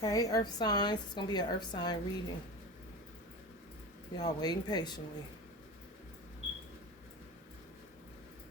Hey, Earth signs. It's going to be an Earth sign reading. Y'all waiting patiently.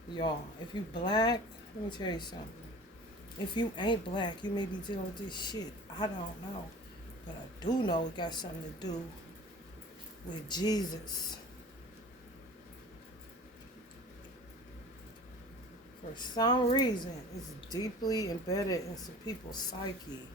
Y'all, if you black, let me tell you something. If you ain't black, you may be dealing with this shit. I don't know. But I do know it got something to do with Jesus. For some reason, it's deeply embedded in some people's psyche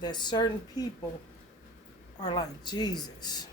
that certain people are like Jesus.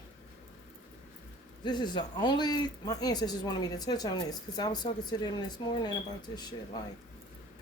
This is the only, my ancestors wanted me to touch on this because I was talking to them this morning about this shit. Like,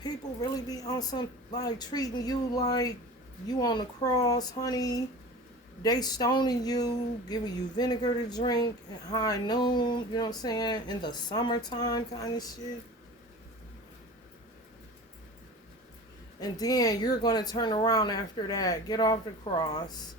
people really be on some, like, treating you like you on the cross, honey. They stoning you, giving you vinegar to drink at high noon, you know what I'm saying, in the summertime kind of shit. And then you're going to turn around after that, get off the cross,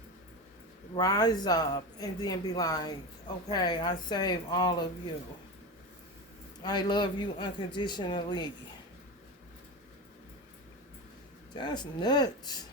rise up, and then be like, okay, I saved all of you. I love you unconditionally. That's nuts.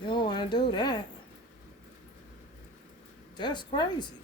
You don't want to do that. That's crazy.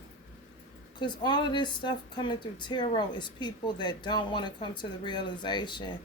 Because all of this stuff coming through tarot is people that don't want to come to the realization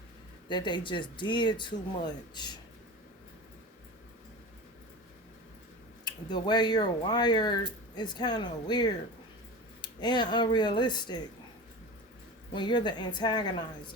that they just did too much. The way you're wired is kind of weird and unrealistic when you're the antagonizer,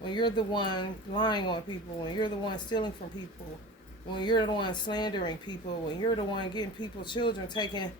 when you're the one lying on people, when you're the one stealing from people, when you're the one slandering people, when you're the one getting people's children taken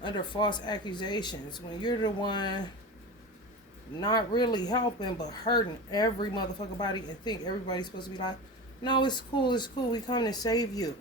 under false accusations, when you're the one not really helping but hurting every motherfucking body and think everybody's supposed to be like, no, it's cool, we come to save you.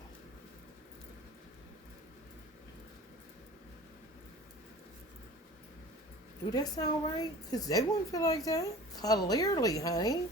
Do that sound right? Because they wouldn't feel like that. Clearly, honey.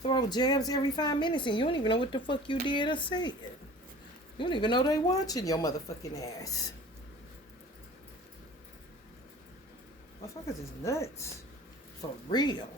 Throw jabs every 5 minutes and you don't even know what the fuck you did or said. You don't even know they watching your motherfucking ass. Motherfuckers is nuts. For real.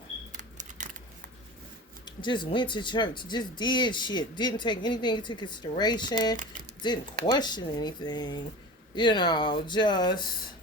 Just went to church. Just did shit. Didn't take anything into consideration. Didn't question anything. You know, just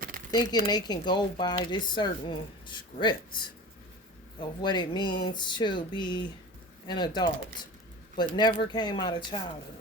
thinking they can go by this certain script of what it means to be an adult, but never came out of childhood.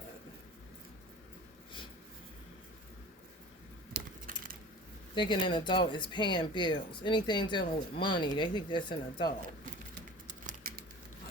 Thinking an adult is paying bills. Anything dealing with money, they think that's an adult.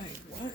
Like, what?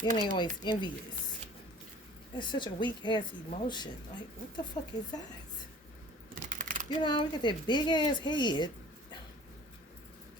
Then they always envious. It's such a weak ass emotion. Like, what the fuck is that? You know, you got that big ass head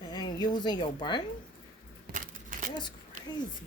and using your brain? That's crazy.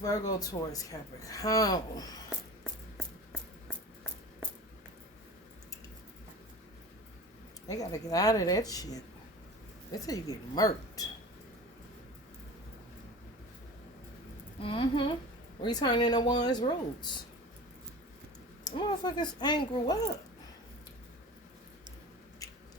Virgo, Taurus, Capricorn. They gotta get out of that shit. That's how you get murked. Returning to one's roots. Motherfuckers ain't grew up.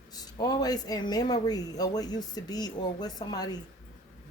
It's always in memory of what used to be or what somebody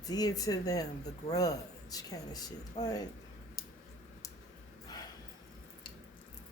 did to them. The grudge kind of shit. Like,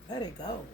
let it go.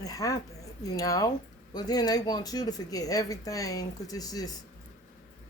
It happened, you know? But then they want you to forget everything because it's just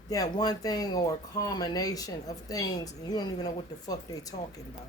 that one thing or a combination of things and you don't even know what the fuck they talking about.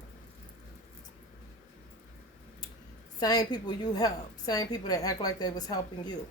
Same people you help. Same people that act like they was helping you.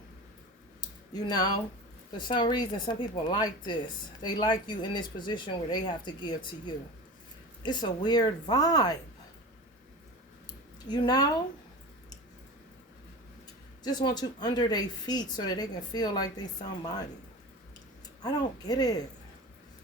You know? For some reason, some people like this. They like you in this position where they have to give to you. It's a weird vibe. You know? Just want you under their feet so that they can feel like they somebody. I don't get it.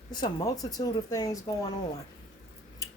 There's a multitude of things going on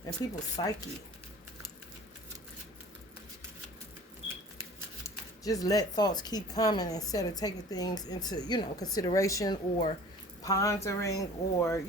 in people's psyche. Just let thoughts keep coming instead of taking things into, consideration or pondering or,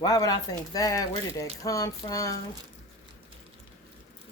Why would I think that? Where did that come from?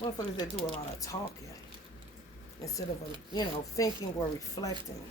Motherfuckers that do a lot of talking instead of, thinking or reflecting.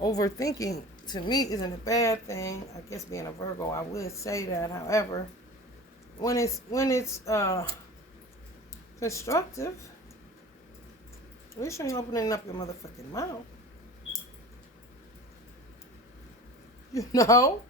Overthinking, to me, isn't a bad thing. I guess being a Virgo, I would say that. However, when it's constructive, at least you ain't opening up your motherfucking mouth. You know?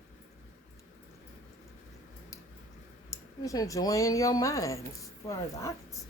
Just enjoying your mind, as far as I can see.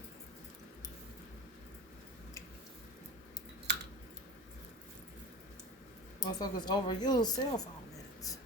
Motherfuckers overuse cell phone minutes.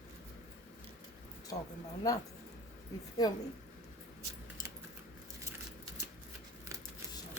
Talking about nothing. You feel me? So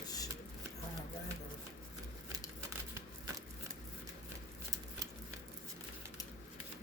shit. I'd rather.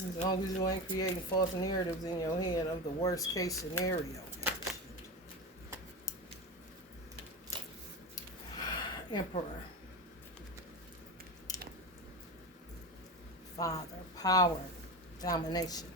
As long as you ain't creating false narratives in your head of the worst case scenario. Emperor. Father. Power. Domination.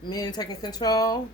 Men taking control.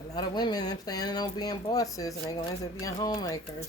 A lot of women are planning on being bosses and they're going to end up being homemakers.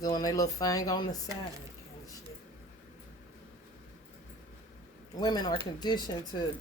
Doing their little thing on the side kind of shit. Women are conditioned to,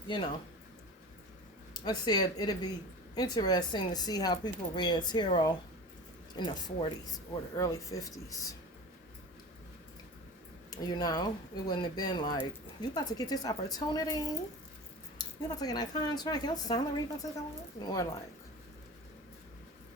I said it'd be interesting to see how people read tarot in the 40s or the early 50s. It wouldn't have been like, you about to get this opportunity, you about to get that contract, your salary about to go up. More like,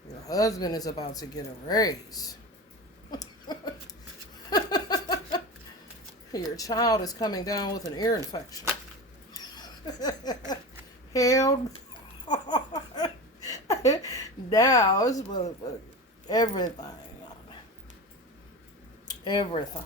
your husband is about to get a raise. Your child is coming down with an ear infection. Hell now it's everything. Everything.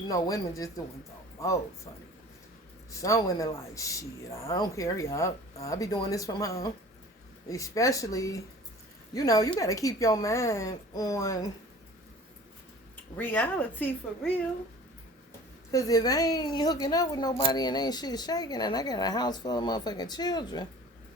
Women just doing the most, honey. Some women like, shit, I don't care, I'll be doing this from home. Especially, you got to keep your mind on reality for real. Because if I ain't hooking up with nobody and ain't shit shaking, and I got a house full of motherfucking children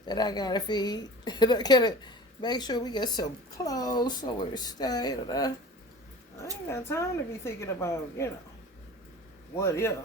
that I got to feed, and I got to make sure we get some clothes, somewhere to stay, I ain't got time to be thinking about, what if?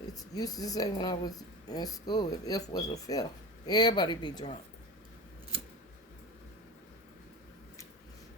It used to say when I was in school, if was a fifth, everybody be drunk.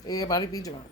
Everybody be drunk.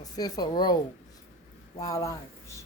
A fifth of Rose, Wild Irish.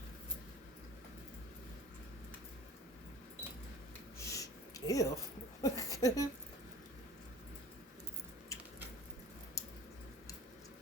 If.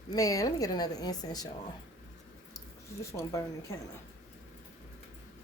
Man, let me get another incense, y'all. This one burning kind of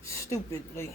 stupidly.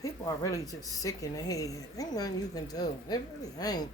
People are really just sick in the head. Ain't nothing you can do. They really ain't.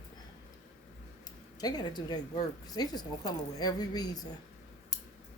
They gotta do their work. Cause they just gonna come up with every reason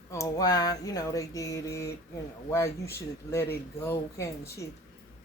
on why, they did it, why you should let it go kind of shit.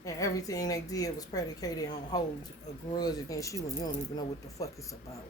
And everything they did was predicated on holding a grudge against you and you don't even know what the fuck it's about.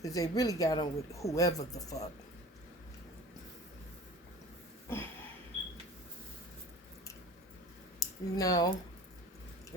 Because they really got on with whoever the fuck.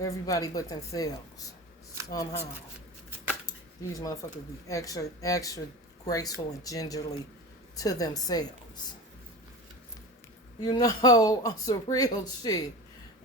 Everybody but themselves. Somehow. These motherfuckers be extra graceful and gingerly to themselves. On some real shit.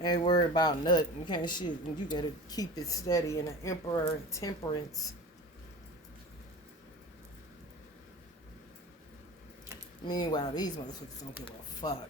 Ain't worried about nothing. You can't shit. And you gotta keep it steady in the emperor and temperance. Meanwhile, these motherfuckers don't give a fuck.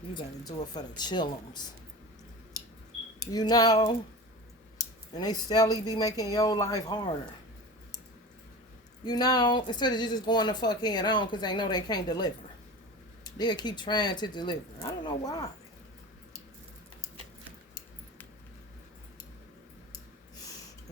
You gotta do it for the chillums. And they steadily be making your life harder. Instead of you just going the fuck head on because they know they can't deliver. They'll keep trying to deliver. I don't know why.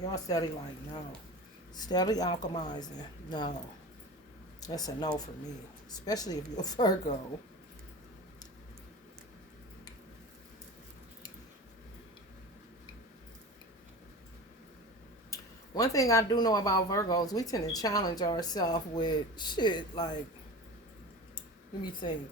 Y'all steady like, no. Steady alchemizing, no. That's a no for me, especially if you're a Virgo. One thing I do know about Virgos, we tend to challenge ourselves with shit like, let me think,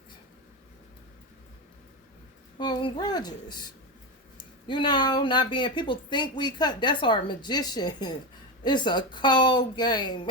grudges. You know, not being, people think we cut, that's our magician. It's a cold game.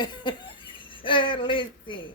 Listen.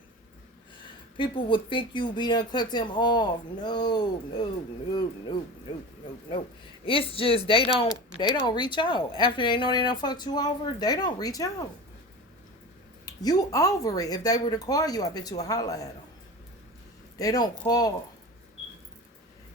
People would think you be done cut them off. No, no, no, no, no, no, no. It's just they don't reach out. After they know they done fucked you over, they don't reach out. You over it. If they were to call you, I bet you would holler at them. They don't call.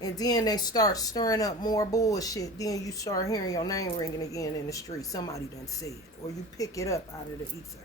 And then they start stirring up more bullshit. Then you start hearing your name ringing again in the street. Somebody done said it. Or you pick it up out of the ether.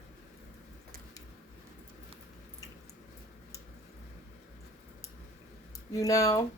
You know?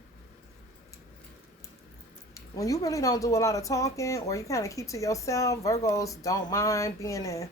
When you really don't do a lot of talking or you kind of keep to yourself, Virgos don't mind being in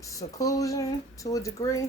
seclusion to a degree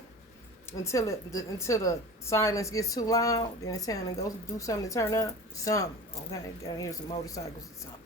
until the silence gets too loud. Then it's time to go do something to turn up. Something, okay? Gotta hear some motorcycles or something.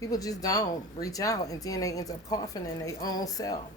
People just don't reach out, and then they end up coughing in their own self.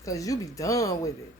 Because you be done with it.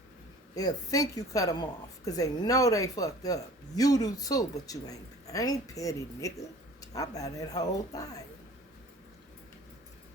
They'll think you cut them off because they know they fucked up. You do too, but you ain't. I ain't petty, nigga. I buy that whole thing.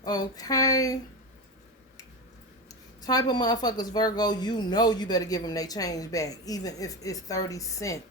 Okay. Type of motherfuckers, Virgo, you know you better give them their change back, even if it's 30 cents.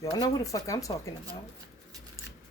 Y'all know who the fuck I'm talking about.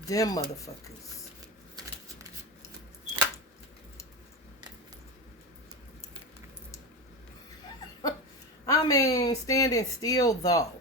Them motherfuckers. I mean, standing still though.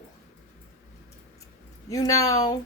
You know,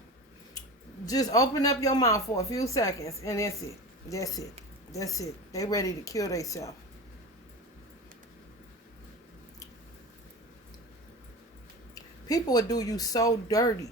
just open up your mouth for a few seconds and that's it. That's it. That's it. They ready to kill themselves. People will do you so dirty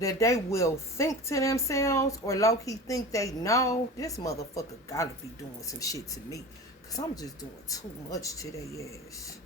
that they will think to themselves or low-key think they know, this motherfucker gotta be doing some shit to me. Because I'm just doing too much to their ass.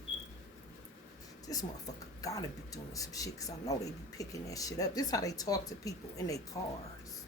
This motherfucker gotta be doing some shit because I know they be picking that shit up. This is how they talk to people in their cars.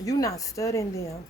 You not studying them.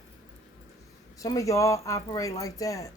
Some of y'all operate like that.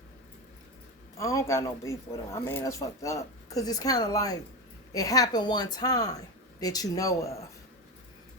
I don't got no beef with them. I mean, that's fucked up. Because it's kind of like, it happened one time that you know of.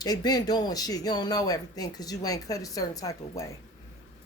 They been doing shit. You don't know everything because you ain't cut a certain type of way.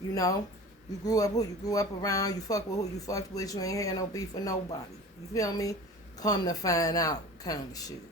You know? You grew up who you grew up around. You fuck with who you fucked with. You ain't had no beef with nobody. You feel me? Come to find out kind of shit.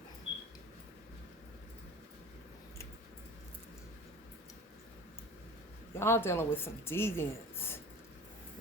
Y'all dealing with some deviants.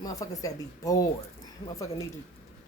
Motherfuckers that be bored. Motherfucker need to,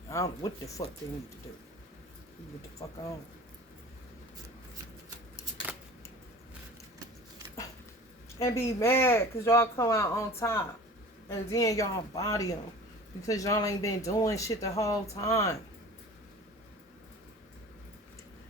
I don't know what the fuck they need to do. What the fuck on? And be mad because y'all come out on top. And then y'all body them. Because y'all ain't been doing shit the whole time.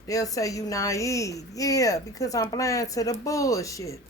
They'll say you naive. Yeah, because I'm blind to the bullshit.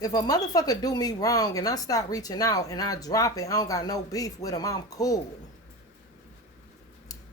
If a motherfucker do me wrong and I stop reaching out and I drop it, I don't got no beef with him, I'm cool.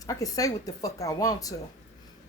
I can say what the fuck I want to.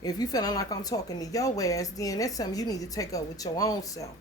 If you feeling like I'm talking to your ass, then that's something you need to take up with your own self.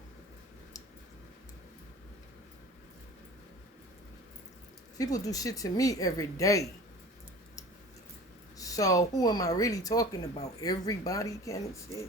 People do shit to me every day. So who am I really talking about? Everybody kind of shit.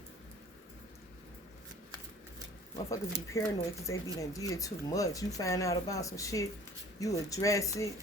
Motherfuckers be paranoid because they be done did too much. You find out about some shit, you address it,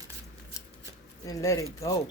and let it go.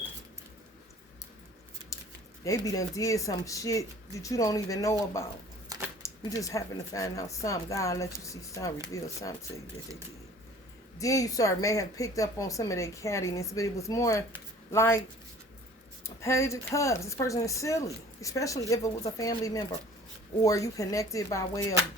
They be done did some shit that you don't even know about. You just happen to find out something. God let you see something, reveal something to you that they did. Then you may have picked up on some of their cattiness, but it was more like a page of cups. This person is silly, especially if it was a family member. Or you connected by way of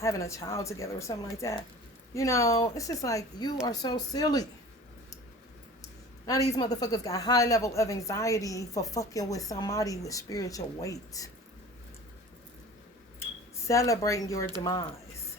having a child together or something like that. You know, it's just like, you are so silly. Now these motherfuckers got high level of anxiety for fucking with somebody with spiritual weight. celebrating your demise.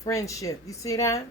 Friendship. You see that?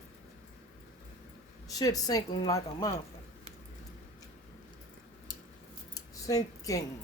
Ship sinking like a mother. Sinking.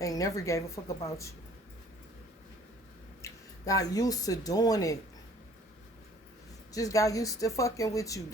Ain't never gave a fuck about you. Got used to doing it. Just got used to fucking with you.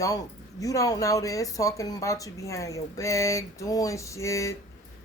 You don't know this. Talking about you behind your back, doing shit.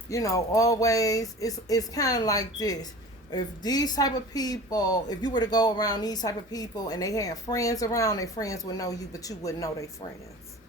You know, always. It's kind of like this. If these type of people, if you were to go around these type of people and they had friends around, their friends would know you, but you wouldn't know their friends.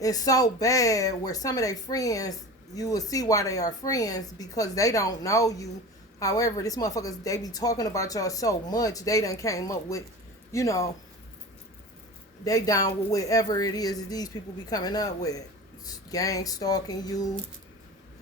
It's so bad where some of their friends, you will see why they are friends because they don't know you. However, these motherfuckers, they be talking about y'all so much, they done came up with, you know, they down with whatever it is that these people be coming up with. Gang stalking you.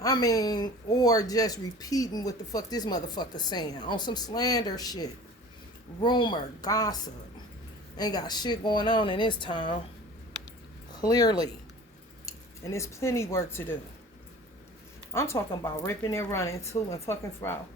I mean, or just repeating what the fuck this motherfucker saying on some slander shit. Rumor, gossip. Ain't got shit going on in this town. Clearly. And there's plenty work to do. I'm talking about ripping and running to and fucking fro.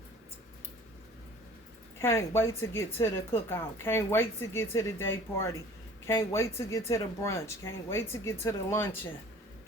Can't wait to get to the cookout. Can't wait to get to the day party. Can't wait to get to the brunch. Can't wait to get to the luncheon.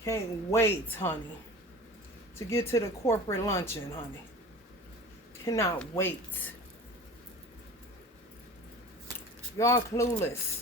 Can't wait, honey, to get to the corporate luncheon, honey. Cannot wait. Y'all clueless.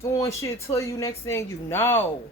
Doing shit to you, next thing you know.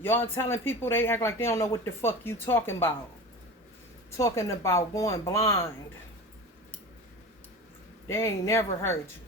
Y'all telling people they act like they don't know what the fuck you talking about. Talking about going blind. They ain't never heard you.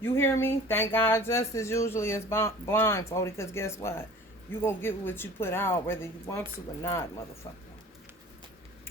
You hear me? Thank God justice usually is blindfolded, because guess what? You gonna get what you put out whether you want to or not, motherfucker.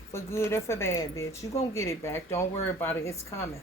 For good or for bad, bitch. You gonna get it back. Don't worry about it. It's coming.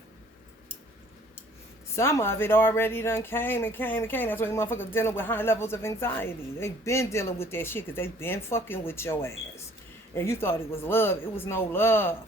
Some of it already done came. That's why motherfuckers dealing with high levels of anxiety. They been dealing with that shit because they been fucking with your ass. And you thought it was love. It was no love.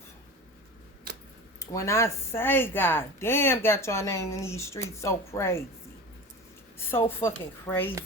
When I say, God damn, got your name in these streets so crazy. So fucking crazy.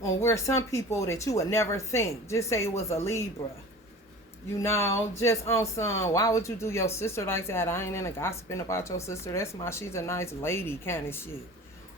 On where some people that you would never think, just say it was a Libra. You know, just on some, why would you do your sister like that? I ain't into gossiping about your sister. She's a nice lady kind of shit.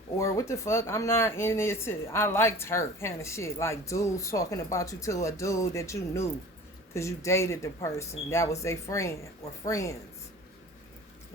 Or what the fuck, I'm not in it I liked her kind of shit. Like dudes talking about you to a dude that you knew because you dated the person. That was their friend or friends.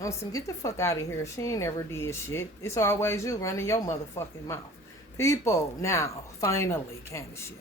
On some, get the fuck out of here. She ain't never did shit. It's always you running your motherfucking mouth. People, now, finally kind of shit.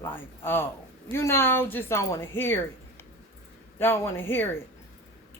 Like, oh, you know, just don't want to hear it. Don't want to hear it.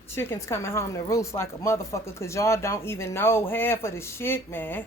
Chickens coming home to roost like a motherfucker because y'all don't even know half of the shit, man.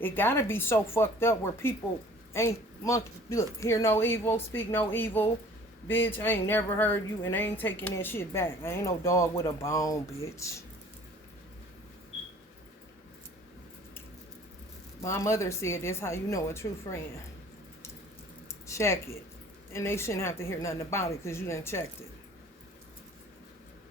It gotta be so fucked up where people ain't monkey. Look, hear no evil, speak no evil. Bitch, I ain't never heard you and I ain't taking that shit back. I ain't no dog with a bone, bitch. My mother said this how you know a true friend. Check it. And they shouldn't have to hear nothing about it because you done checked it.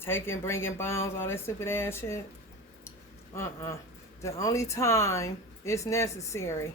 Taking, bringing bombs, all that stupid ass shit. The only time it's necessary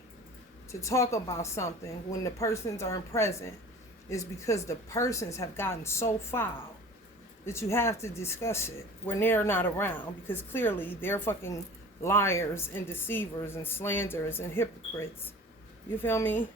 to talk about something when the persons aren't present is because the persons have gotten so foul that you have to discuss it when they're not around, because clearly they're fucking liars and deceivers and slanderers and hypocrites. You feel me?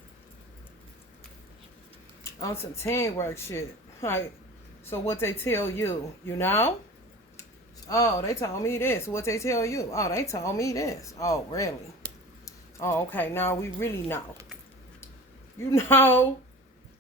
On some teamwork shit. Like, so what they tell you, you know? Oh, they told me this. What they tell you? Oh, they told me this. Oh, really? Oh, okay. Now we really know. You know?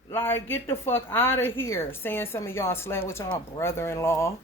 Like, get the fuck out of here. Saying some of y'all slept with y'all brother-in-law.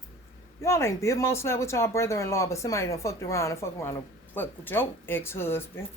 Y'all ain't been most slept with y'all brother-in-law, but somebody done fucked around and fucked with your ex-husband.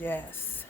Yes.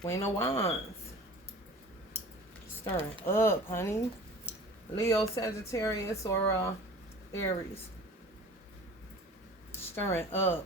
Queen of Wands. Stirring up, honey. Leo, Sagittarius, or Aries. Stirring up.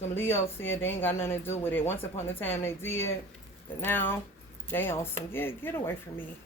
Some Leos said they ain't got nothing to do with it. Once upon a time they did, but now they on some get away from me.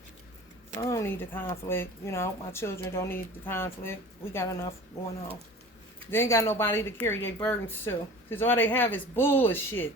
I don't need the conflict. You know, my children don't need the conflict. We got enough going on. They ain't got nobody to carry their burdens to. Because all they have is bullshit.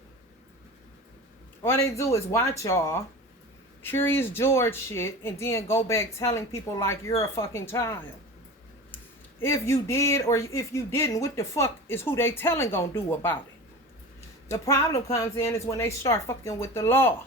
All they do is watch y'all, Curious George shit, and then go back telling people like you're a fucking child. If you did or if you didn't, what the fuck is who they telling gonna do about it? The problem comes in is when they start fucking with the law.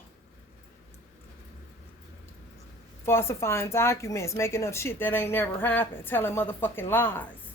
Falsifying documents, making up shit that ain't never happened, telling motherfucking lies.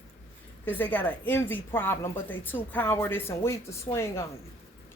Because they got an envy problem, but they too cowardice and weak to swing on you.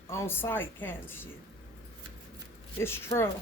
On sight kind of shit. It's true.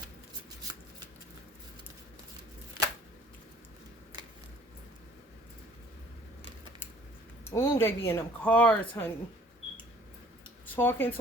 Ooh, they be in them cars, honey. Talking.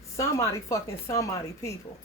Somebody fucking somebody, people.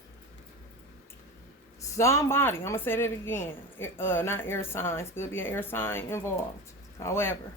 Somebody, I'm gonna say that again. Not air signs. Could be an air sign involved. However,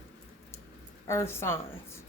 earth signs.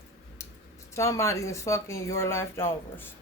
Somebody is fucking your leftovers.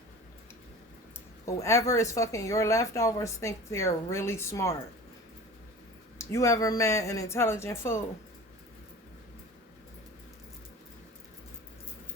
Whoever is fucking your leftovers think they're really smart. You ever met an intelligent fool?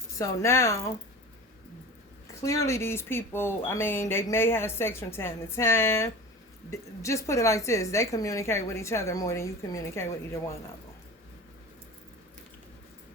So now, clearly these people, I mean, they may have sex from time to time. Just put it like this. They communicate with each other more than you communicate with either one of them.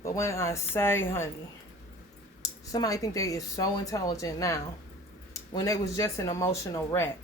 But when I say, honey, somebody think they is so intelligent now when they was just an emotional wreck.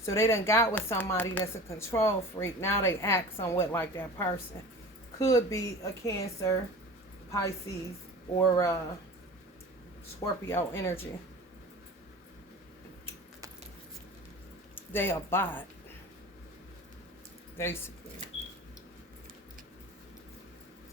So they done got with somebody that's a control freak. Now they act somewhat like that person. Could be a Cancer, Pisces, or Scorpio energy. They a bot. Basically.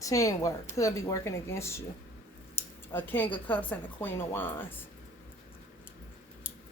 Teamwork. Could be working against you. A King of Cups and a Queen of Wands.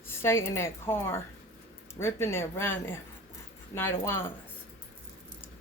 Stay in that car. Ripping and running. Knight of Wands.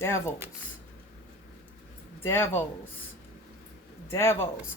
Devils.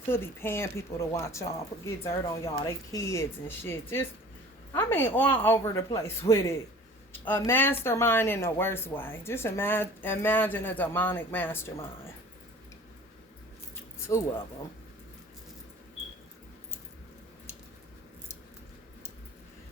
Could be paying people to watch y'all. Get dirt on y'all. They kids and shit. Just, I mean, all over the place with it. A mastermind in the worst way. Just imagine a demonic mastermind. 2 of them.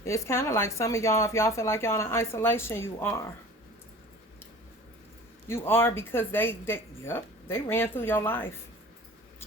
It's kind of like some of y'all, if y'all feel like y'all in isolation, you are. You are because they ran through your life.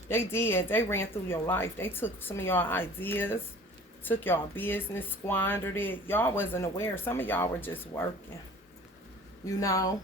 They did. They ran through your life. They took some of your ideas, took your business, squandered it. Y'all wasn't aware. Some of y'all were just working. You know,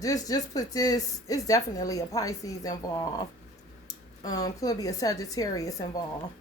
just put this. It's definitely a Pisces involved. Could be a Sagittarius involved.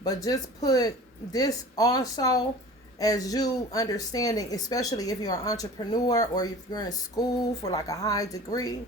But just put this also as you understanding, especially if you're an entrepreneur or if you're in school for like a high degree,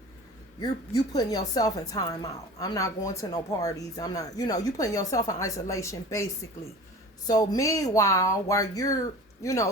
you putting yourself in timeout. I'm not going to no parties. I'm not, you putting yourself in isolation basically. So meanwhile, while you're,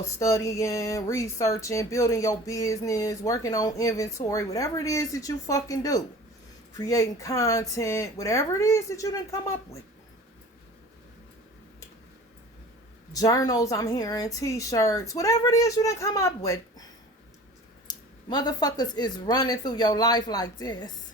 studying, researching, building your business, working on inventory, whatever it is that you fucking do, creating content, whatever it is that you done come up with. Journals, I'm hearing, t-shirts, whatever it is you done come up with. Motherfuckers is running through your life like this.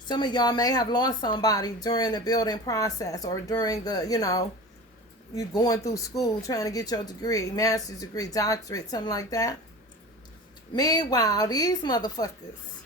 Some of y'all may have lost somebody during the building process or during the, you going through school trying to get your degree, master's degree, doctorate, something like that. Meanwhile, these motherfuckers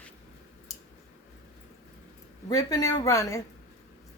ripping and running,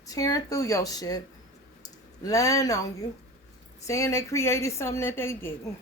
tearing through your shit, lying on you, saying they created something that they didn't,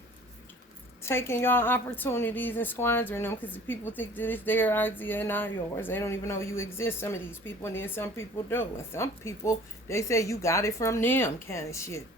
taking y'all opportunities and squandering them because people think that it's their idea and not yours. They don't even know you exist, some of these people, and then some people do. And some people, they say you got it from them kind of shit.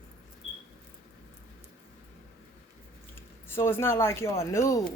So it's not like y'all knew.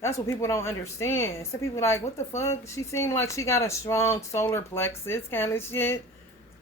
That's what people don't understand. Some people like, what the fuck? She seemed like she got a strong solar plexus kind of shit.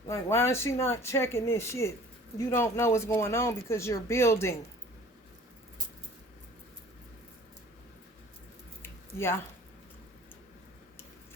Like, why is she not checking this shit? You don't know what's going on because you're building. Yeah.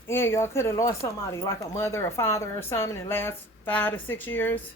And y'all could have lost somebody, like a mother or father or something, in the last 5 to 6 years.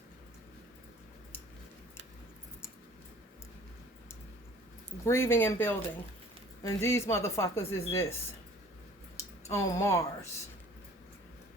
Grieving and building. And these motherfuckers is this. On Mars.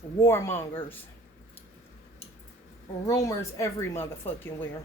Warmongers. Rumors every motherfucking where.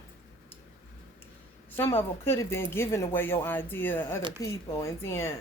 Some of them could have been giving away your idea to other people and then,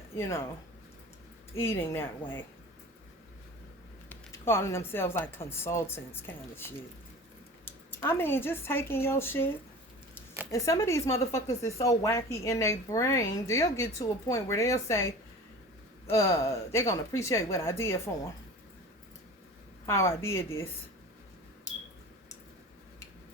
eating that way. Calling themselves like consultants kind of shit. I mean, just taking your shit. And some of these motherfuckers is so wacky in their brain, they'll get to a point where they'll say, they're going to appreciate what I did for them. How I did this.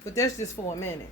But that's just for a minute.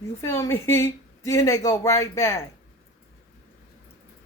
You feel me? Then they go right back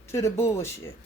to the bullshit.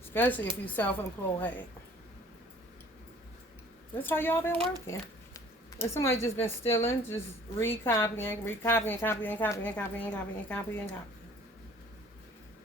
Especially if you self-employed. That's how y'all been working. And somebody just been stealing, just copying.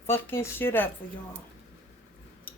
Fucking shit up for y'all.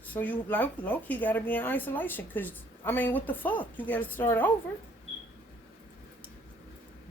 So you low-key gotta be in isolation. Cause, what the fuck? You gotta start over.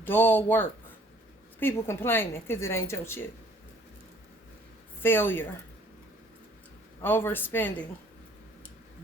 Dull work. People complaining because it ain't your shit. Failure. Overspending.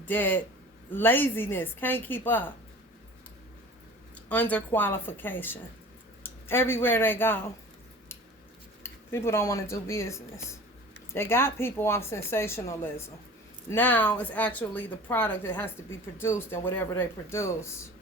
Debt. Laziness. Can't keep up. Underqualification. Everywhere they go, people don't want to do business. They got people off sensationalism. Now it's actually the product that has to be produced, and whatever they produce,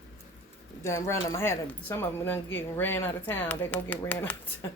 then run them ahead of them. Some of them done get ran out of town. They gonna get ran out of town.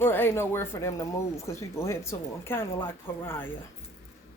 Or ain't nowhere for them to move because people hit to them. Kind of like pariah.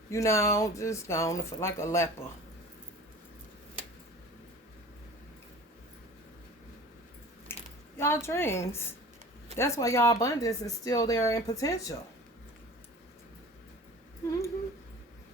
Just gone like a leper. Y'all dreams. That's why y'all abundance is still there in potential.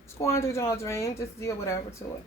Squandered y'all dream. Just deal whatever to it.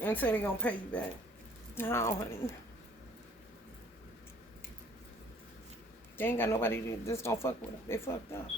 And say they gonna pay you back. No, honey. They ain't got nobody that's gonna fuck with them. They fucked up.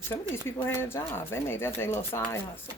Some of these people had jobs. They made that their little side hustle.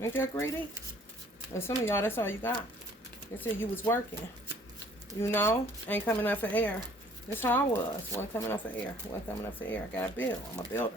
Ain't that greedy? And some of y'all, that's all you got. They said you was working. Ain't coming up for air. That's how I was. Wasn't coming up for air. I got a bill. I'm a builder.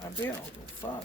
I got a bill. Fuck.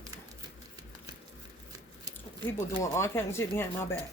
People doing all kinds of shit behind my back.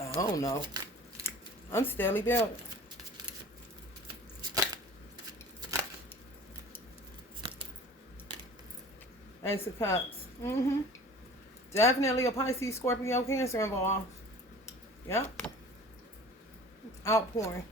I don't know. I'm steadily building. Ace of Cups. Definitely a Pisces, Scorpio, Cancer involved. Yep. Outpouring.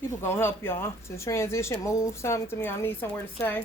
People gonna help y'all to transition, move something to me. I need somewhere to stay.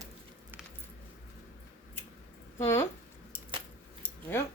Yep.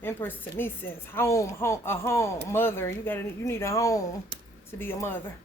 Empress to me says home, a home, mother. You need a home to be a mother.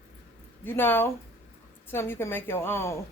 Something you can make your own.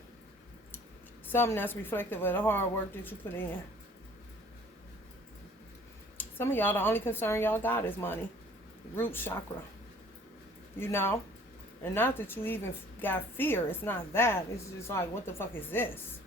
Something that's reflective of the hard work that you put in. Some of y'all, the only concern y'all got is money. Root chakra. And not that you even got fear. It's not that. It's just like, what the fuck is this?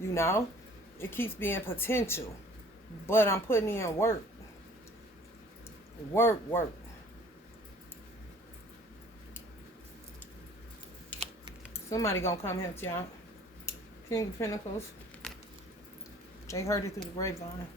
It keeps being potential. But I'm putting in work. Work. Somebody gonna come help y'all. King of Pentacles. They heard it through the grapevine.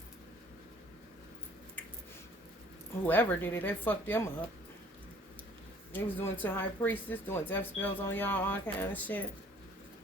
Whoever did it, they fucked them up. They was doing to High Priestess, doing death spells on y'all, all kind of shit.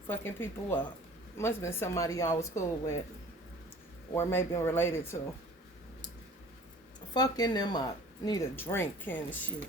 Fucking people up. Must have been somebody y'all was cool with. Or maybe related to. Fucking them up. Need a drink kind of shit.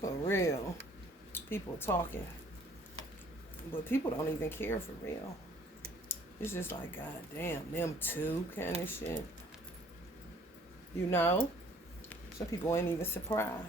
For real. People talking. But people don't even care for real. It's just like, God damn, them too kind of shit. Some people ain't even surprised.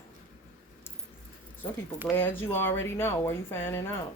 Some people glad you already know or you finding out,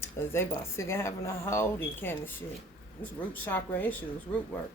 Because they about sick of having to hold it kind of shit. It's root chakra issues, root work.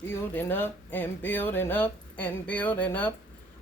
Building up and building up and building up.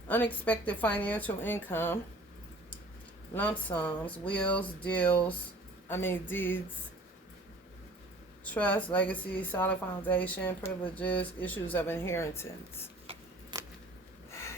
Unexpected financial income. Lump sums, wills, deeds, trust, legacy, solid foundation, privileges, issues of inheritance.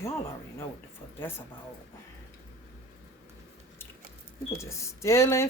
Y'all already know what the fuck that's about. People just stealing.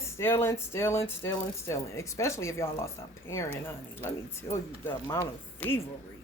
Especially if y'all lost a parent, honey. Let me tell you the amount of thievery.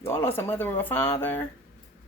Y'all lost a mother or a father.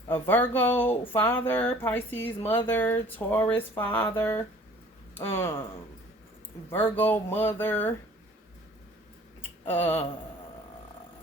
A Virgo father, Pisces mother, Taurus father, Virgo mother,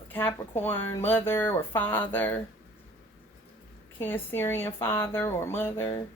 Capricorn mother or father, Cancerian father or mother,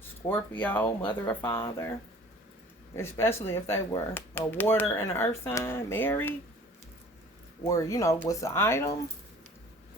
Scorpio mother or father, especially if they were a water and an earth sign, married, or, was an item.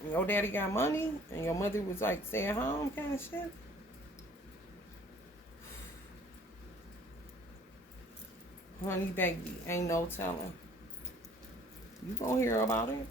And your daddy got money, and your mother was like stay at home kind of shit. Honey, baby, ain't no telling. You gonna hear about it.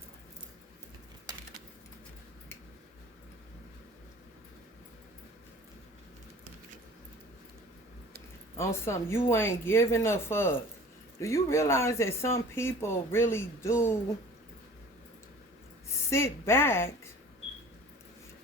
On something, you ain't giving a fuck. Do you realize that some people really do sit back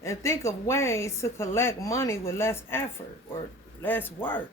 and think of ways to collect money with less effort or less work?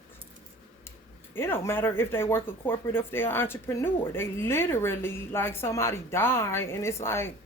It don't matter if they work a corporate, if they're an entrepreneur. They literally, like, somebody died and it's like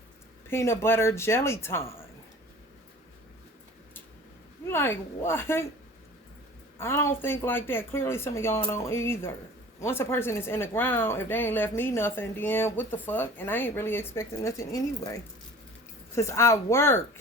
peanut butter jelly time. You're like, what? I don't think like that. Clearly some of y'all don't either. Once a person is in the ground, if they ain't left me nothing, then what the fuck? And I ain't really expecting nothing anyway. Because I work.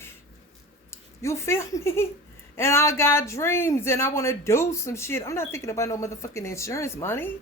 You feel me? And I got dreams and I want to do some shit. I'm not thinking about no motherfucking insurance money.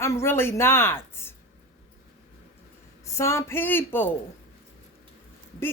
I'm really not. Some people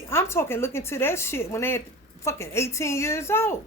I'm talking look into that shit when they're fucking 18 years old.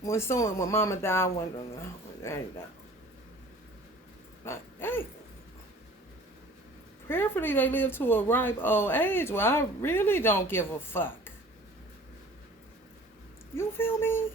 When mama died, when daddy died. Like, hey. Prayerfully they live to a ripe old age where I really don't give a fuck. You feel me?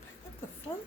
Like, what the fuck?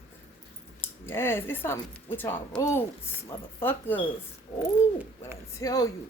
Yes, it's something with y'all roots, motherfuckers. Ooh, but I tell you,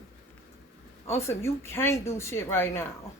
on some, you can't do shit right now.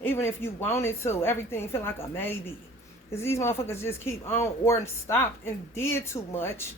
Even if you wanted to, everything feel like a maybe. Because these motherfuckers just keep on or stopped and did too much.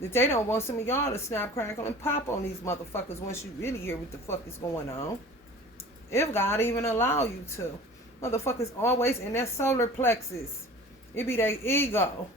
That they don't want some of y'all to snap, crackle, and pop on these motherfuckers once you really hear what the fuck is going on. If God even allow you to. Motherfuckers always in their solar plexus. It be their ego.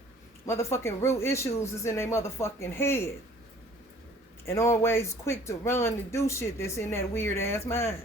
Motherfucking root issues is in their motherfucking head. And always quick to run and do shit that's in that weird ass mind.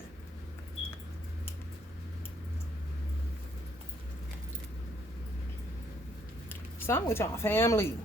Some with y'all family.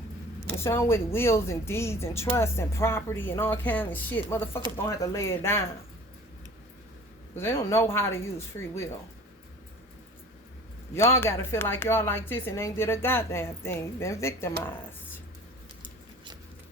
And some with wills and deeds and trusts and property and all kinds of shit. Motherfuckers don't have to lay it down. Because they don't know how to use free will. Y'all gotta feel like y'all like this and ain't did a goddamn thing. You've been victimized.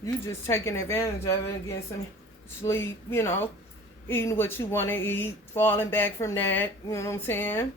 You just taking advantage of it and getting some sleep, eating what you want to eat, falling back from that, you know what I'm saying?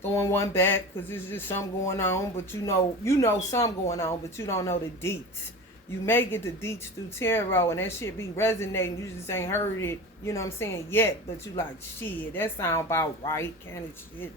Throwing one back because there's just something going on, but you know something going on, but you don't know the deets. You may get the deets through tarot and that shit be resonating. You just ain't heard it, you know what I'm saying, yet, but you like, shit, that sound about right kind of shit.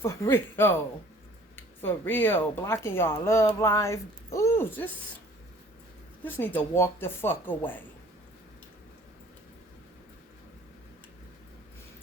For real, blocking y'all love life. Ooh, just need to walk the fuck away.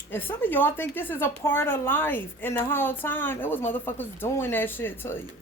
And some of y'all think this is a part of life, and the whole time it was motherfuckers doing that shit to you.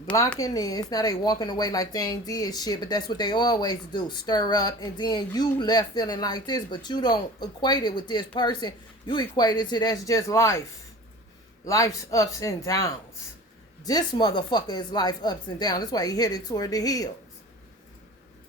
Blocking this, now they walking away like they ain't did shit, but that's what they always do, stir up, and then you left feeling like this, but you don't equate it with this person. You equate it to that's just life. Life's ups and downs. This motherfucker is life ups and downs. That's why he headed toward the hills.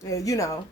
You know,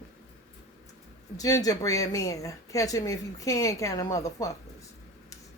gingerbread men, catch him if you can kind of motherfuckers.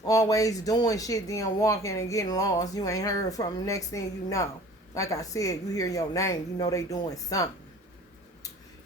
Always doing shit, then walking and getting lost. You ain't heard from them. Next thing you know, like I said, you hear your name, you know they doing something.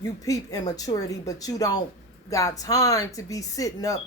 You peep immaturity, but you don't got time to be sitting up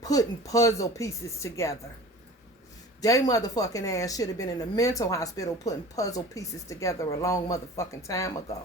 putting puzzle pieces together. They motherfucking ass should have been in the mental hospital putting puzzle pieces together a long motherfucking time ago.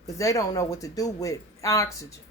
Because they don't know what to do with oxygen.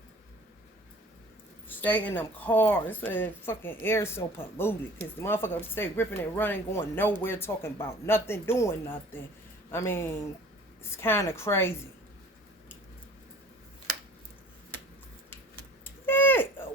Stay in them cars. The fucking air so polluted. Because the motherfuckers stay ripping and running, going nowhere, talking about nothing, doing nothing. I mean, it's kind of crazy.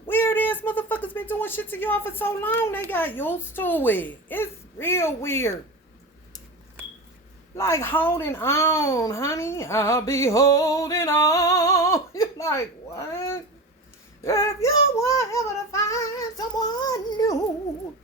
Weird ass motherfuckers been doing shit to y'all for so long, they got used to it. It's real weird. Like holding on, honey. I'll be holding on. You're like, what? If you were ever to find someone new,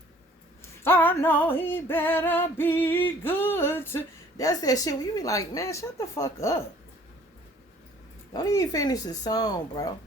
I know he better be good to. That's that shit where you be like, man, shut the fuck up. Don't even finish the song, bro.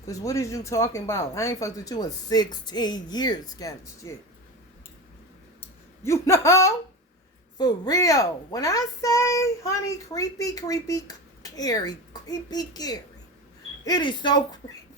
Because what is you talking about? I ain't fucked with you in 16 years kind of shit. You know? For real. When I say, honey, creepy Carrie. Creepy Carrie. It is so creepy.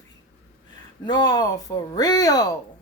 No, for real.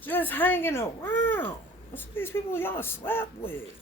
Just hanging around. What's these people y'all slept with?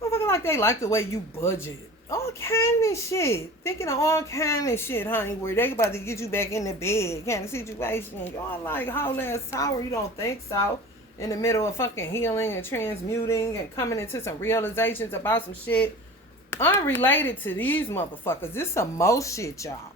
Motherfucker like they like the way you budget. All kind of shit. Thinking of all kind of shit, honey, where they about to get you back in the bed kind of situation. Y'all like whole ass tower, you don't think so? In the middle of fucking healing and transmuting and coming into some realizations about some shit unrelated to these motherfuckers. This some most shit, y'all.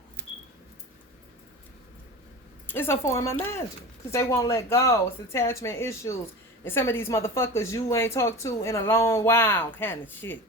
It's a form of magic. Because they won't let go. It's attachment issues. And some of these motherfuckers you ain't talked to in a long while kind of shit.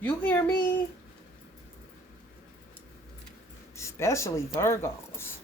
You hear me? Especially Virgos.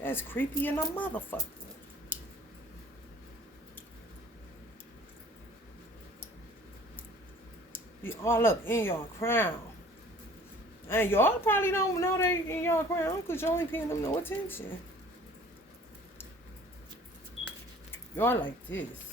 That's creepy in a motherfucker. Be all up in your crown. And y'all probably don't know they in your crown because y'all ain't paying them no attention. Y'all like this.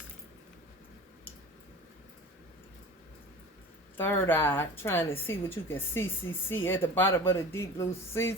Third eye, trying to see what you can see at the bottom of the deep blue see.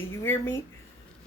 You hear me?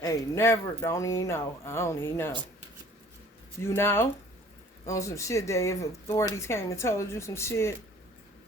Hey, never, don't even know. I don't even know. You know? On some shit that if authorities came and told you some shit,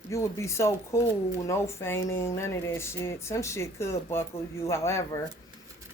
you would be so cool, no feigning, none of that shit. Some shit could buckle you, however,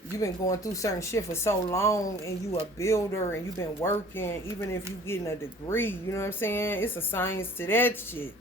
you've been going through certain shit for so long and you a builder and you've been working, even if you getting a degree, you know what I'm saying? It's a science to that shit.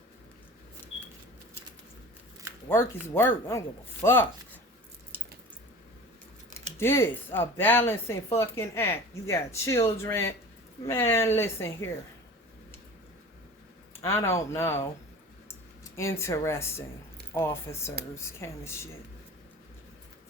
Work is work. I don't give a fuck. This, a balancing fucking act. You got children. Man, listen here. I don't know. Interesting officers kind of shit.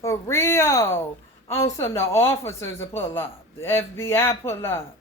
For real. On some the officers will pull up. The FBI pull up.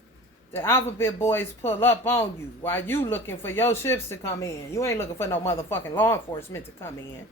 The alphabet boys pull up on you while you looking for your ships to come in. You ain't looking for no motherfucking law enforcement to come in.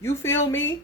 You feel me?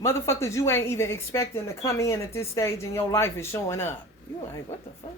Motherfuckers you ain't even expecting to come in at this stage in your life is showing up. You like, what the fuck?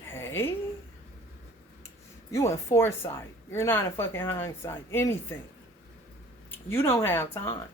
Hey? You in foresight. You're not in fucking hindsight. Anything. You don't have time.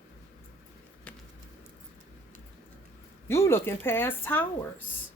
You looking past towers.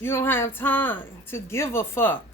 You don't have time to give a fuck.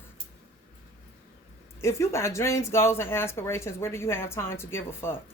If you got dreams, goals, and aspirations, where do you have time to give a fuck?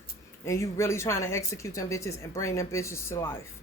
And you really trying to execute them bitches and bring them bitches to life.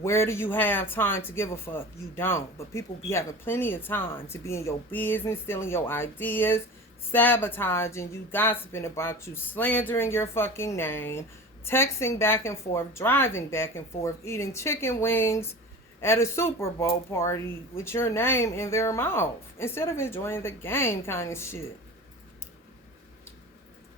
Where do you have time to give a fuck? You don't. But people be having plenty of time to be in your business, stealing your ideas, sabotaging you, gossiping about you, slandering your fucking name, texting back and forth, driving back and forth, eating chicken wings at a Super Bowl party with your name in their mouth instead of enjoying the game kind of shit.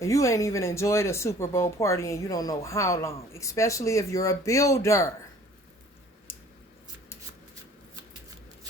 And you ain't even enjoyed a Super Bowl party and you don't know how long, especially if you're a builder.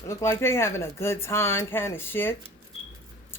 Look like they having a good time kind of shit.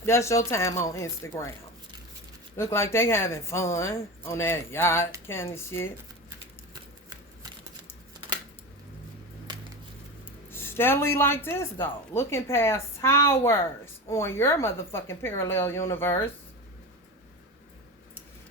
That's your time on Instagram. Look like they having fun on that yacht kind of shit. Steadily like this, though. Looking past towers on your motherfucking parallel universe.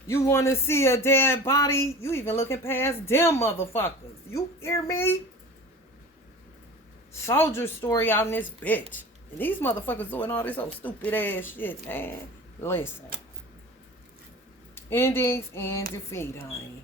You want to see a dead body? You even looking past them motherfuckers. You hear me? Soldier story out in this bitch. And these motherfuckers doing all this old stupid ass shit, man. Listen. Endings and defeat, honey.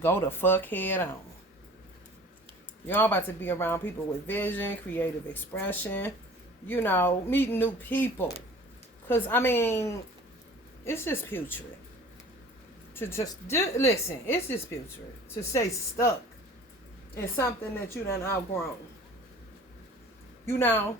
Go the fuck head on. Y'all about to be around people with vision, creative expression, you know, meeting new people. Because, I mean, it's just putrid. To just listen, it's just putrid. To stay stuck in something that you done outgrown. You know,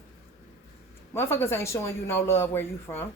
motherfuckers ain't showing you no love where you from.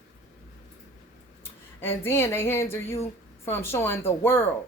And then they hinder you from showing the world.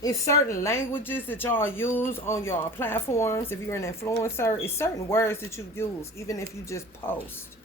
It's certain languages that y'all use on your platforms. If you're an influencer, it's certain words that you use, even if you just post.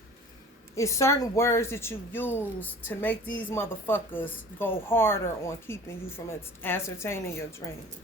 It's certain words that you use to make these motherfuckers go harder on keeping you from ascertaining your dreams.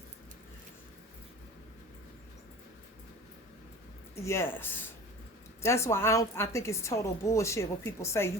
Yes. That's why I think it's total bullshit when people say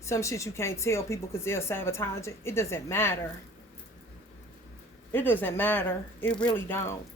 some shit you can't tell people because they'll sabotage it. It doesn't matter. It doesn't matter. It really don't.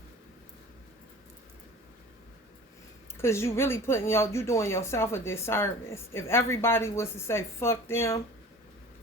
Because you really you doing yourself a disservice. If everybody was to say, fuck them,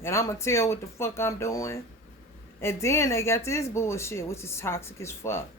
and I'm going to tell what the fuck I'm doing, and then they got this bullshit, which is toxic as fuck.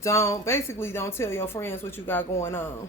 Don't tell your friends what you got going on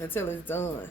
until it's done.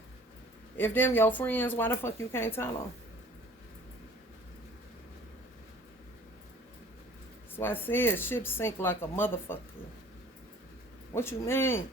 If them your friends, why the fuck you can't tell them? That's why I said ships sink like a motherfucker. What you mean?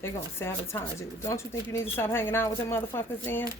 They gonna sabotage it. Don't you think you need to stop hanging out with them motherfuckers then?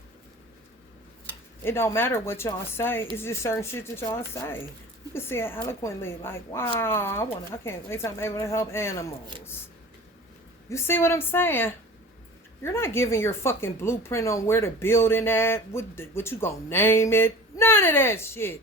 It don't matter what y'all say. It's just certain shit that y'all say. You can say it eloquently, like, wow, I can't wait till I'm able to help animals. You see what I'm saying? You're not giving your fucking blueprint on where to build in at, what you gonna name it. None of that shit.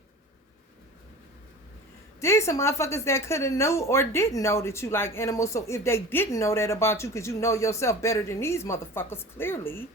These some motherfuckers that could have knew or didn't know that you like animals. So if they didn't know that about you, because you know yourself better than these motherfuckers, clearly,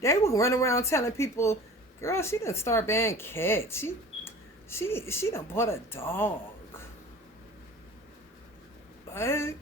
they would run around telling people, girl, she done start banning cats. She done bought a dog. But...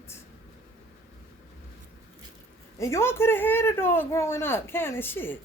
and y'all could have had a dog growing up, kind of shit.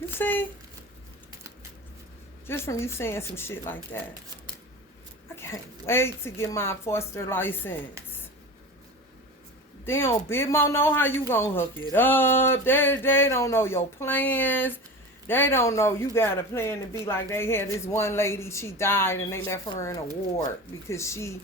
You see? Just from you saying some shit like that. I can't wait to get my foster license. They don't bit more know how you gonna hook it up. They don't know your plans. They don't know you got a plan to be like they had this one lady, she died and they left her in a ward because she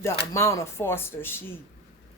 the amount of foster she,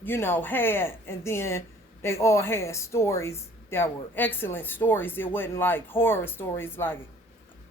had, and then they all had stories that were excellent stories. It wasn't like horror stories like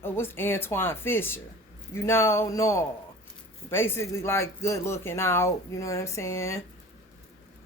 it was Antoine Fisher, no. Basically like good looking out, you know what I'm saying?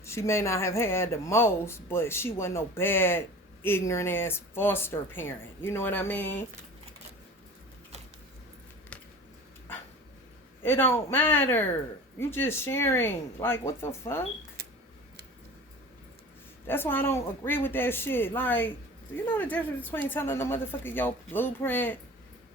She may not have had the most, but she wasn't no bad, ignorant ass foster parent. You know what I mean? It don't matter. You just sharing. Like, what the fuck? That's why I don't agree with that shit. Like, you know the difference between telling the motherfucker your blueprint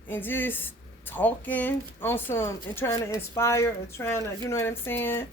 and just talking on some and trying to inspire or trying to, you know what I'm saying?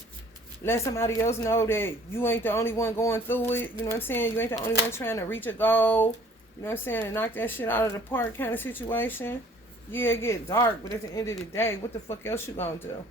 Let somebody else know that you ain't the only one going through it. You know what I'm saying? You ain't the only one trying to reach a goal. You know what I'm saying? And knock that shit out of the park kind of situation. Yeah, it get dark, but at the end of the day, what the fuck else you gonna do?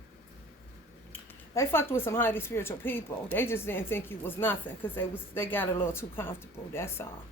They fucked with some highly spiritual people. They just didn't think you was nothing because they got a little too comfortable. That's all.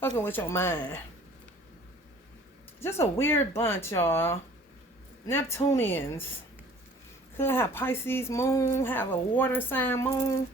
Fucking with your mind. Just a weird bunch, y'all. Neptunians. Could have Pisces moon, have a water sign moon.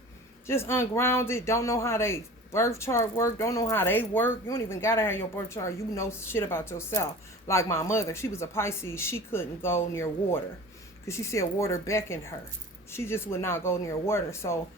Just ungrounded, don't know how they birth chart work, don't know how they work. You don't even gotta have your birth chart. You know shit about yourself. Like my mother, she was a Pisces. She couldn't go near water because she said water beckoned her. She just would not go near water. So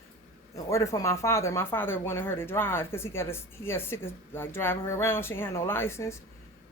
in order for my father wanted her to drive because he got sick of like driving her around. She ain't had no license.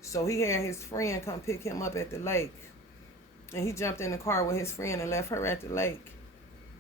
So he had his friend come pick him up at the lake. And he jumped in the car with his friend and left her at the lake.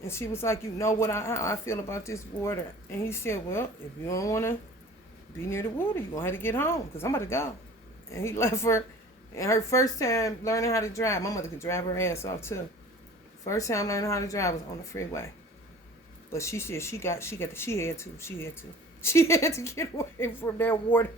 And she was like, you know what how I feel about this water. And he said, well, if you don't want to be near the water, you're going to have to get home because I'm about to go. And he left her. And her first time learning how to drive, my mother could drive her ass off too. First time learning how to drive was on the freeway. But she said she had to. She had to get away from that water.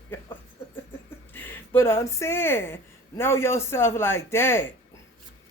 But I'm saying, know yourself like that.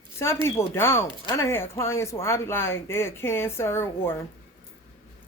Some people don't. I done had clients where I be like, they're Cancer or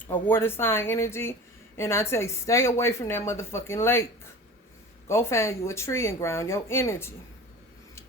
a water sign energy. And I say, stay away from that motherfucking lake. Go find you a tree and ground your energy.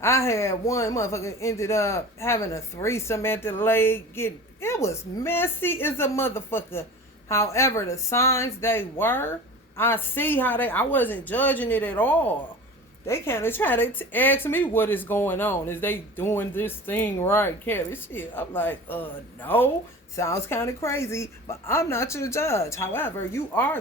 I had one motherfucker ended up having a threesome at the lake. It was messy as a motherfucker. However, the signs they were, I see how I wasn't judging it at all. They kind of try to ask me what is going on. Is they doing this thing right? Kelly, shit. I'm like, no. Sounds kind of crazy, but I'm not your judge. However, you are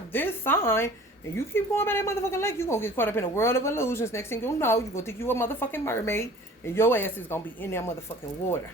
this sign, and you keep going by that motherfucking lake, you're going to get caught up in a world of illusions. Next thing you'll know, you're going to think you a motherfucking mermaid, and your ass is going to be in that motherfucking water.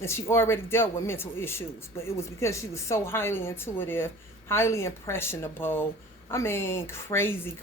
And she already dealt with mental issues, but it was because she was so highly intuitive, highly impressionable. I mean, crazy.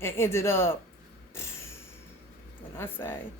And ended up, when I say,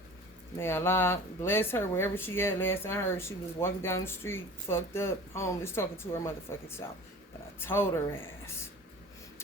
may Allah bless her wherever she at. Last I heard, she was walking down the street, fucked up, homeless, talking to her motherfucking self. But I told her ass.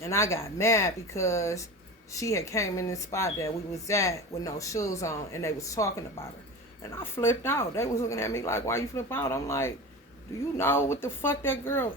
And I got mad because she had came in the spot that we was at with no shoes on, and they was talking about her. And I flipped out. They was looking at me like, why you flip out? I'm like, do you know what the fuck that girl,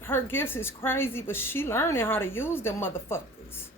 her gifts is crazy, but she learning how to use them motherfuckers.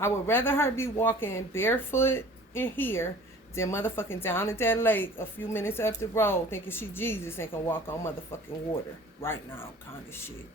I would rather her be walking barefoot in here than motherfucking down at that lake a few minutes up the road thinking she Jesus and can walk on motherfucking water right now kind of shit.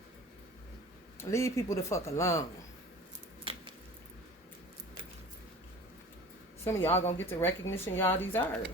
Leave people the fuck alone. Some of y'all gonna get the recognition y'all deserve.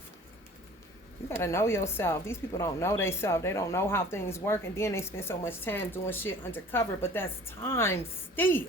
You gotta know yourself. These people don't know themselves. They don't know how things work, and then they spend so much time doing shit undercover, but that's time steal.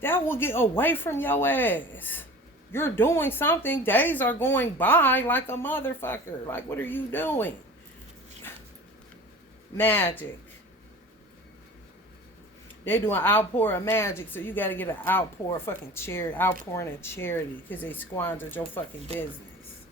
That will get away from your ass. You're doing something. Days are going by like a motherfucker. Like, what are you doing? Magic. They do an outpour of magic, so you got to get an outpour of fucking charity, outpouring of charity, because they squandered your fucking business.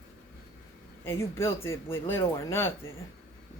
And you built it with little or nothing.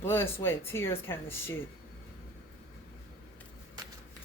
Blood, sweat, tears kind of shit.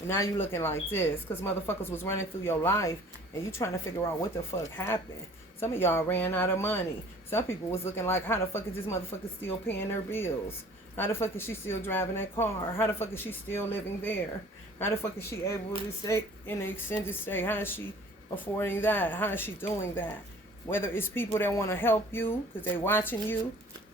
And now you looking like this, because motherfuckers was running through your life, and you trying to figure out what the fuck happened. Some of y'all ran out of money. Some people was looking like, how the fuck is this motherfucker still paying their bills? How the fuck is she still driving that car? How the fuck is she still living there? How the fuck is she able to stay in an extended stay? How is she affording that? How is she doing that? Whether it's people that want to help you because they watching you,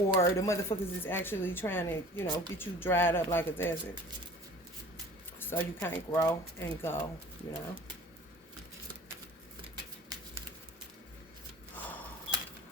or the motherfuckers is actually trying to, get you dried up like a desert. So you can't grow and go,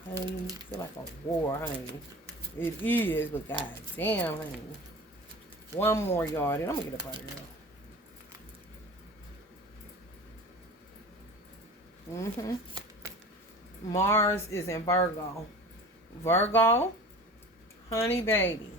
Honey, feel like a war, honey. It is, but goddamn, honey. One more yard, and I'm gonna get up out of here. Mars is in Virgo. Virgo, honey baby.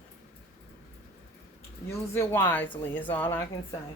Use it wisely is all I can say.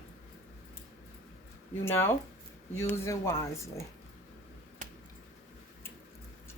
Use it wisely.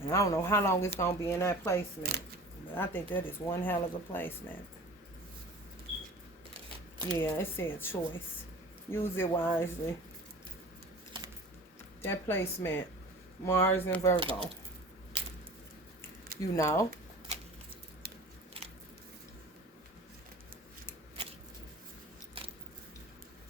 And I don't know how long it's going to be in that placement. But I think that is one hell of a placement. Yeah, it said choice. Use it wisely. That placement. Mars and Virgo.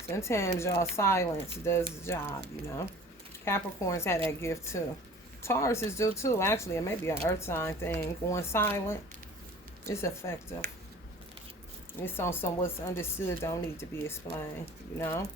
Sometimes y'all silence does the job, Capricorns had that gift too. Tauruses do too, actually. It may be an earth sign thing. Going silent. It's effective. It's on some what's understood don't need to be explained, you know?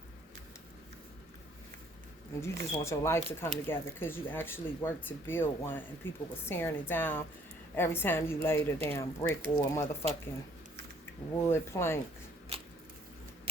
And you just want your life to come together because you actually worked to build one and people was tearing it down every time you laid a damn brick or a motherfucking wood plank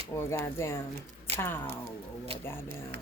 or a goddamn tile or a goddamn,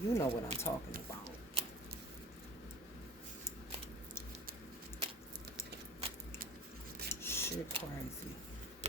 you know what I'm talking about. Shit crazy.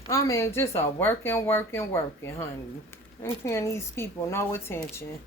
I mean, just a working, honey. I'm paying these people no attention.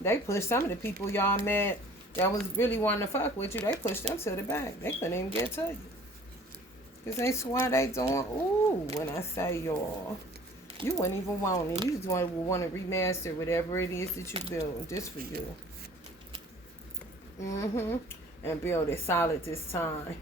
They pushed some of the people y'all met that was really wanting to fuck with you. They pushed them to the back. They couldn't even get to you. Because they swear they doing, ooh, when I say y'all. You wouldn't even want it. You just want to remaster whatever it is that you build just for you. And build it solid this time.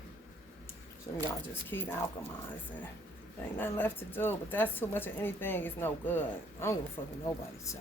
So y'all just keep alchemizing. There ain't nothing left to do, but that's too much of anything. It's no good. I don't give a fuck what nobody say.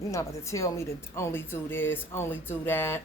You're not about to tell me to only do this, only do that.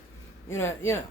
You know.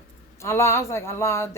Allah, I was like, Allah,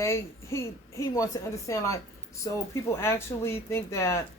he wants to understand, like, so people actually think that,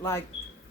like,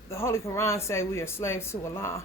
the Holy Quran say we are slaves to Allah.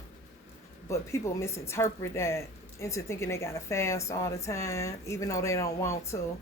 But people misinterpret that into thinking they gotta fast all the time, even though they don't want to.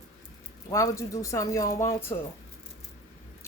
Why would you do something you don't want to?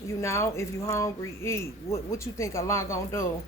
You know, if you hungry, eat. What you think Allah gonna do?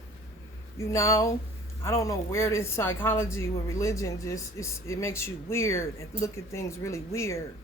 You know, I don't know where this psychology with religion it makes you weird and look at things really weird.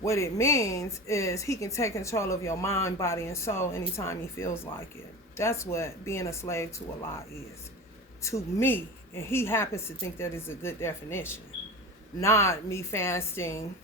What it means is he can take control of your mind, body, and soul anytime he feels like it. That's what being a slave to Allah is. To me, and he happens to think that is a good definition. Not me fasting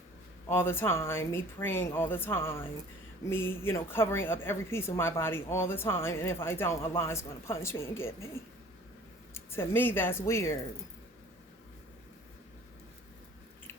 all the time, me praying all the time, me, covering up every piece of my body all the time, and if I don't, Allah is going to punish me and get me. To me, that's weird.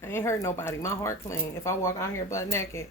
I ain't hurt nobody. My heart clean. If I walk out here butt naked,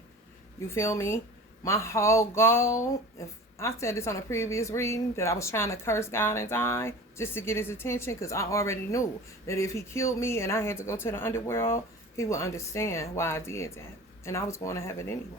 you feel me? My whole goal, if I said this on a previous reading, that I was trying to curse God and die just to get his attention, because I already knew that if he killed me and I had to go to the underworld, he would understand why I did that. And I was going to heaven anyway.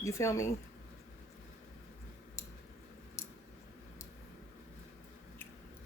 You feel me?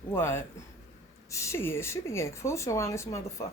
What? Shit, she be getting crucial around this motherfucker.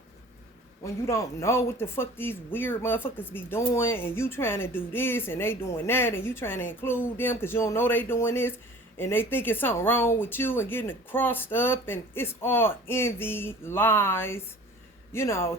When you don't know what the fuck these weird motherfuckers be doing, and you trying to do this and they doing that, and you trying to include them because you don't know they doing this, and they thinking something wrong with you and getting it crossed up, and it's all envy, lies.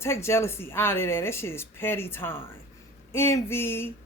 Take jealousy out of that. That shit is petty time. Envy,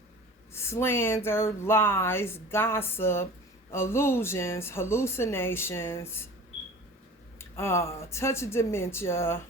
slander, lies, gossip, illusions, hallucinations, touch of dementia,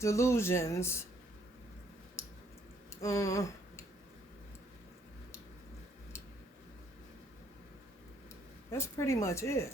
delusions, that's pretty much it.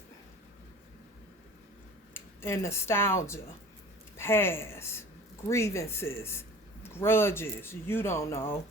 And nostalgia, past, grievances, grudges. You don't know.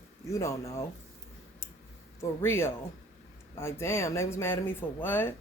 For real. Like, damn, they was mad at me for what?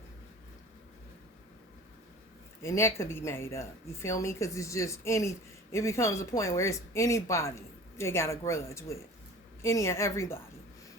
And that could be made up. You feel me? Because it's just it becomes a point where it's anybody they got a grudge with. Any and everybody.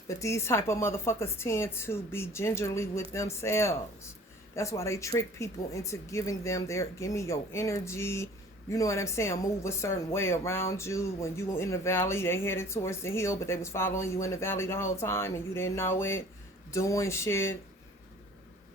But these type of motherfuckers tend to be gingerly with themselves. That's why they trick people into giving them give me your energy. You know what I'm saying? Move a certain way around you. When you were in the valley, they headed towards the hill, but they was following you in the valley the whole time and you didn't know it. Doing shit.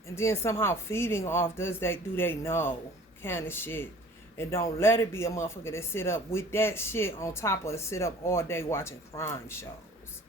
And then somehow feeding off do they know kind of shit. And don't let it be a motherfucker that sit up with that shit on top of sit up all day watching crime shows.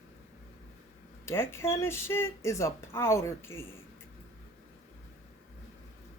That kind of shit is a powder keg.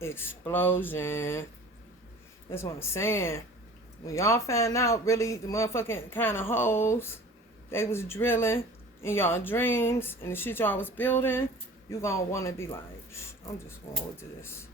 Explosion. That's what I'm saying. When y'all find out really the motherfucking kind of holes they was drilling in y'all dreams and the shit y'all was building, you gonna want to be like, I'm just going with this.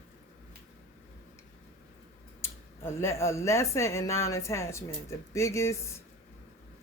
A lesson in non-attachment. The biggest,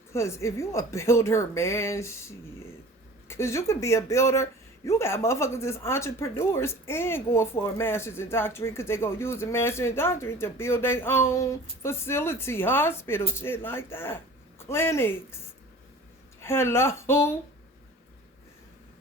because if you a builder, man, shit. Because you could be a builder. You got motherfuckers that's entrepreneurs and going for a master's and doctorate because they go use the master's and doctorate to build their own facility, hospital, shit like that. Clinics. Hello?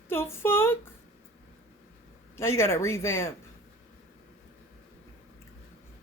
The fuck? Now you gotta revamp.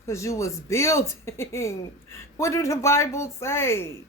Because you was building. What do the Bible say?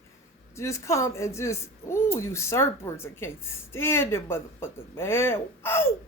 Just come and just, ooh, usurpers. I can't stand them motherfuckers, man. Oh!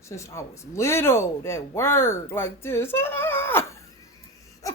Since I was little, that word like this. Ah!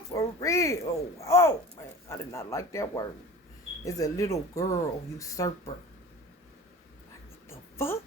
For real. Oh, man. I did not like that word. It's a little girl usurper. Like, what the fuck?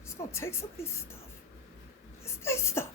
It's gonna take somebody's stuff. It's their stuff.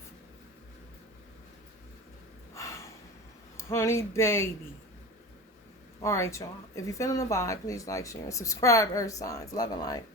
Honey baby. All right, y'all. If you're feeling the vibe, please like, share, and subscribe. Earth Signs. Love and light.